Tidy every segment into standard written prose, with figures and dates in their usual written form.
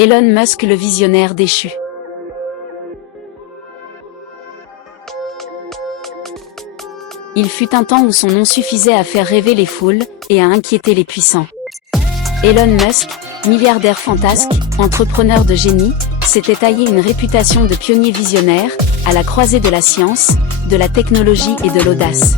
Elon Musk le visionnaire déchu. Il fut un temps où son nom suffisait à faire rêver les foules, et à inquiéter les puissants. Elon Musk, milliardaire fantasque, entrepreneur de génie, s'était taillé une réputation de pionnier visionnaire, à la croisée de la science, de la technologie et de l'audace.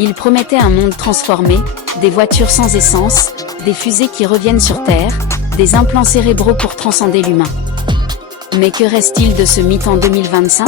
Il promettait un monde transformé, des voitures sans essence, des fusées qui reviennent sur Terre, des implants cérébraux pour transcender l'humain. Mais que reste-t-il de ce mythe en 2025 ?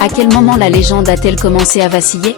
À quel moment la légende a-t-elle commencé à vaciller ?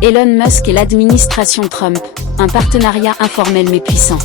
Elon Musk et l'administration Trump, un partenariat informel mais puissant.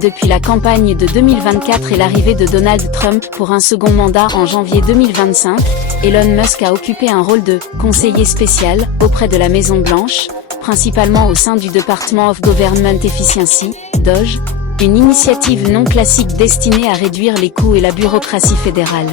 Depuis la campagne de 2024 et l'arrivée de Donald Trump pour un second mandat en janvier 2025, Elon Musk a occupé un rôle de « conseiller spécial » auprès de la Maison-Blanche, principalement au sein du Department of Government Efficiency, DOGE, une initiative non classique destinée à réduire les coûts et la bureaucratie fédérale.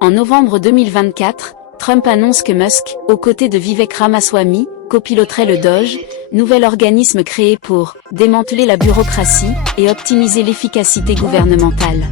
En novembre 2024, Trump annonce que Musk, aux côtés de Vivek Ramaswamy, copiloterait le DOGE, nouvel organisme créé pour « démanteler la bureaucratie » et optimiser l'efficacité gouvernementale.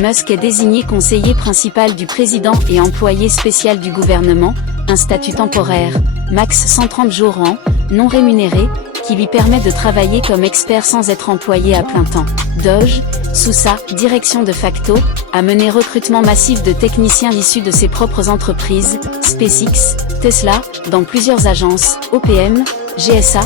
Musk est désigné conseiller principal du président et employé spécial du gouvernement, un statut temporaire, max 130 jours an, non rémunéré, qui lui permet de travailler comme expert sans être employé à plein temps. DOGE, sous sa « direction de facto », a mené recrutement massif de techniciens issus de ses propres entreprises, SpaceX, Tesla, dans plusieurs agences, OPM, GSA,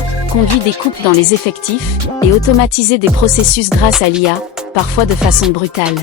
conduit des coupes dans les effectifs, et automatisé des processus grâce à l'IA, parfois de façon brutale.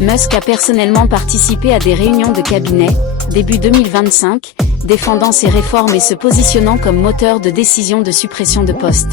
Musk a personnellement participé à des réunions de cabinet, début 2025, défendant ses réformes et se positionnant comme moteur de décision de suppression de postes.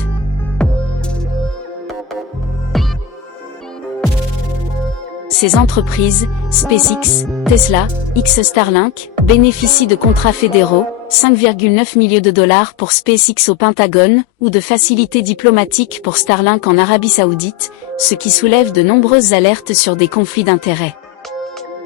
Ces entreprises, SpaceX, Tesla, Starlink, bénéficient de contrats fédéraux, 5,9 millions de dollars pour SpaceX au Pentagone, ou de facilités diplomatiques pour Starlink en Arabie Saoudite, ce qui soulève de nombreuses alertes sur des conflits d'intérêts.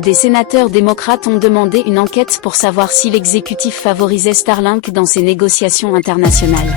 Des sénateurs démocrates ont demandé une enquête pour savoir si l'exécutif favorisait Starlink dans ses négociations internationales.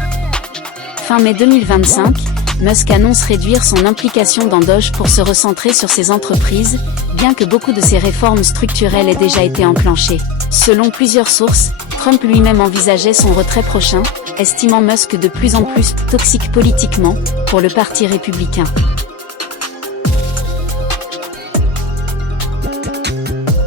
Fin mai 2025, Musk annonce réduire son implication dans DOGE pour se recentrer sur ses entreprises, bien que beaucoup de ses réformes structurelles aient déjà été enclenchées. Selon plusieurs sources, Trump lui-même envisageait son retrait prochain, estimant Musk de plus en plus toxique politiquement pour le Parti républicain.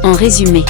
En résumé,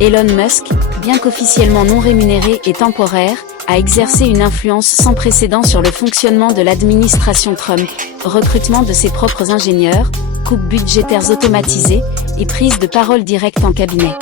Elon Musk, bien qu'officiellement non rémunéré et temporaire, a exercé une influence sans précédent sur le fonctionnement de l'administration Trump, recrutement de ses propres ingénieurs, coupes budgétaires automatisées, et prise de parole directe en cabinet.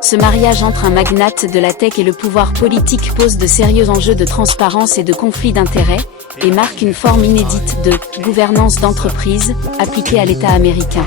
Ce mariage entre un magnate de la tech et le pouvoir politique pose de sérieux enjeux de transparence et de conflit d'intérêts, et marque une forme inédite de « gouvernance d'entreprise » appliquée à l'État américain.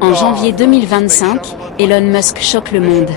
En janvier 2025, Elon Musk choque le monde.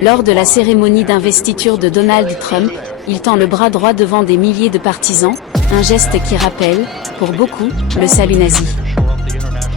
Lors de la cérémonie d'investiture de Donald Trump, il tend le bras droit devant des milliers de partisans, un geste qui rappelle, pour beaucoup, le salut nazi.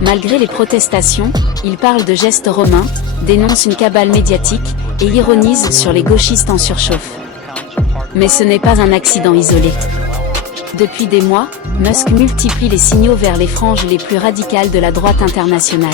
Malgré les protestations, il parle de gestes romains, dénonce une cabale médiatique, et ironise sur les gauchistes en surchauffe. Mais ce n'est pas un accident isolé. Depuis des mois, Musk multiplie les signaux vers les franges les plus radicales de la droite internationale.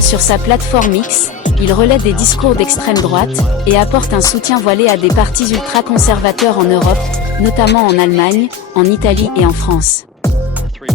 Sur sa plateforme X, il relaie des discours d'extrême droite, et apporte un soutien voilé à des partis ultra-conservateurs en Europe, notamment en Allemagne, en Italie et en France.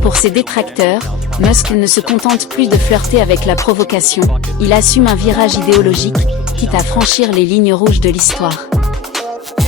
Pour ses détracteurs, Musk ne se contente plus de flirter avec la provocation, il assume un virage idéologique, quitte à franchir les lignes rouges de l'histoire.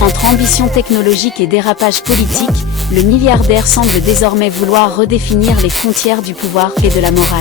Entre ambition technologique et dérapage politique, le milliardaire semble désormais vouloir redéfinir les frontières du pouvoir et de la morale.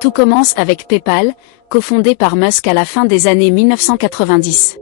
Tout commence avec PayPal, cofondé par Musk à la fin des années 1990.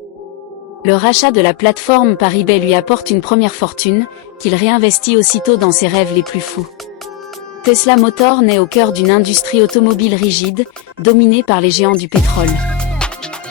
Le rachat de la plateforme par eBay lui apporte une première fortune, qu'il réinvestit aussitôt dans ses rêves les plus fous. Tesla Motors naît au cœur d'une industrie automobile rigide, dominée par les géants du pétrole.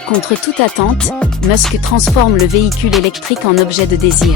Contre toute attente, Musk transforme le véhicule électrique en objet de désir.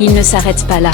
Il ne s'arrête pas là.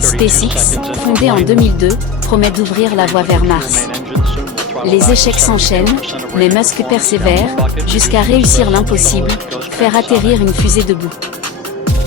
SpaceX, fondé en 2002, promet d'ouvrir la voie vers Mars. Les échecs s'enchaînent, mais Musk persévère, jusqu'à réussir l'impossible, faire atterrir une fusée debout.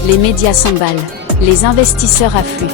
Les médias s'emballent, les investisseurs affluent.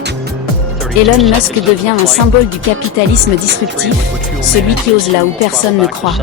Elon Musk devient un symbole du capitalisme disruptif, celui qui ose là où personne ne croit.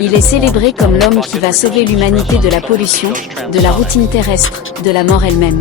Il est célébré comme l'homme qui va sauver l'humanité de la pollution, de la routine terrestre, de la mort elle-même.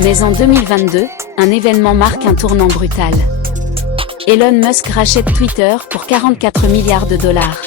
Mais en 2022, un événement marque un tournant brutal. Elon Musk rachète Twitter pour 44 milliards de dollars.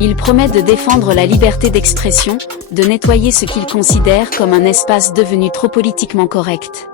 Il promet de défendre la liberté d'expression, de nettoyer ce qu'il considère comme un espace devenu trop politiquement correct.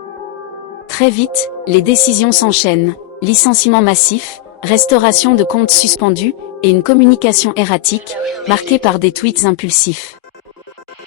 Très vite, les décisions s'enchaînent, licenciements massifs, restauration de comptes suspendus, et une communication erratique, marquée par des tweets impulsifs.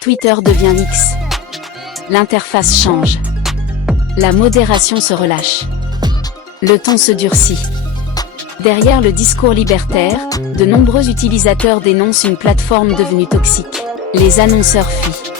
Twitter devient X. L'interface change. La modération se relâche. Le ton se durcit. Derrière le discours libertaire, de nombreux utilisateurs dénoncent une plateforme devenue toxique. Les annonceurs fuient.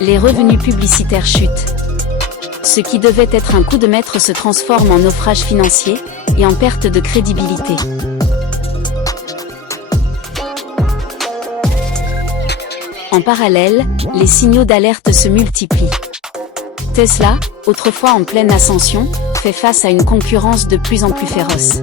Les revenus publicitaires chutent. Ce qui devait être un coup de maître se transforme en naufrage financier et en perte de crédibilité. En parallèle, les signaux d'alerte se multiplient. Tesla, autrefois en pleine ascension, fait face à une concurrence de plus en plus féroce.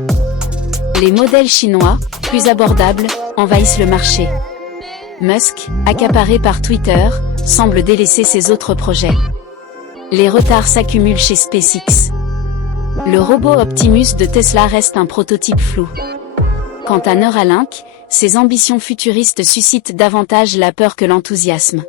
Les modèles chinois, plus abordables, envahissent le marché. Musk, accaparé par Twitter, semble délaisser ses autres projets. Les retards s'accumulent chez SpaceX. Le robot Optimus de Tesla reste un prototype flou. Quant à Neuralink, ses ambitions futuristes suscitent davantage la peur que l'enthousiasme.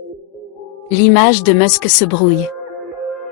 L'image de Musk se brouille.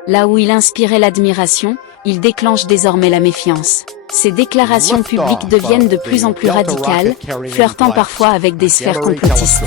Là où il inspirait l'admiration, il déclenche désormais la méfiance. Ses déclarations publiques deviennent de plus en plus radicales, flirtant parfois avec des sphères complotistes.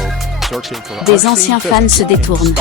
Des anciens fans se détournent.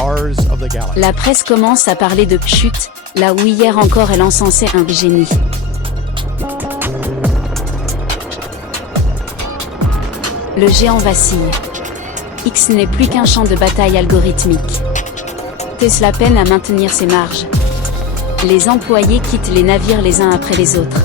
La presse commence à parler de chute, là où hier encore elle encensait un génie. Le géant vacille. X n'est plus qu'un champ de bataille algorithmique. Tesla peine à maintenir ses marges. Les employés quittent les navires les uns après les autres.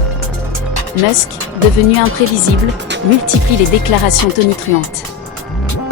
Musk, devenu imprévisible, multiplie les déclarations tonitruantes.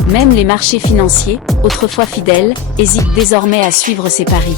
Même les marchés financiers, autrefois fidèles, hésitent désormais à suivre ses paris.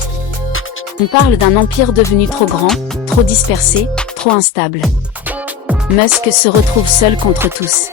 On parle d'un empire devenu trop grand, trop dispersé, trop instable. Musk se retrouve seul contre tous.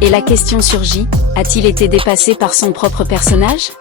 Et la question surgit, a-t-il été dépassé par son propre personnage ?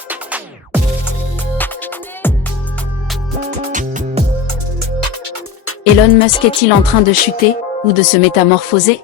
Elon Musk est-il en train de chuter, ou de se métamorphoser ?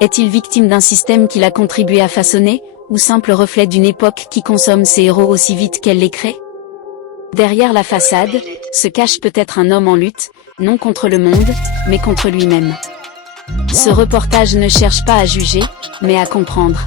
Est-il victime d'un système qu'il a contribué à façonner, ou simple reflet d'une époque qui consomme ses héros aussi vite qu'elle les crée ? Derrière la façade, se cache peut-être un homme en lutte, non contre le monde, mais contre lui-même. Ce reportage ne cherche pas à juger, mais à comprendre.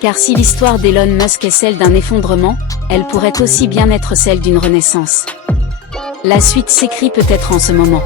Car si l'histoire d'Elon Musk est celle d'un effondrement, elle pourrait aussi bien être celle d'une renaissance. La suite s'écrit peut-être en ce moment.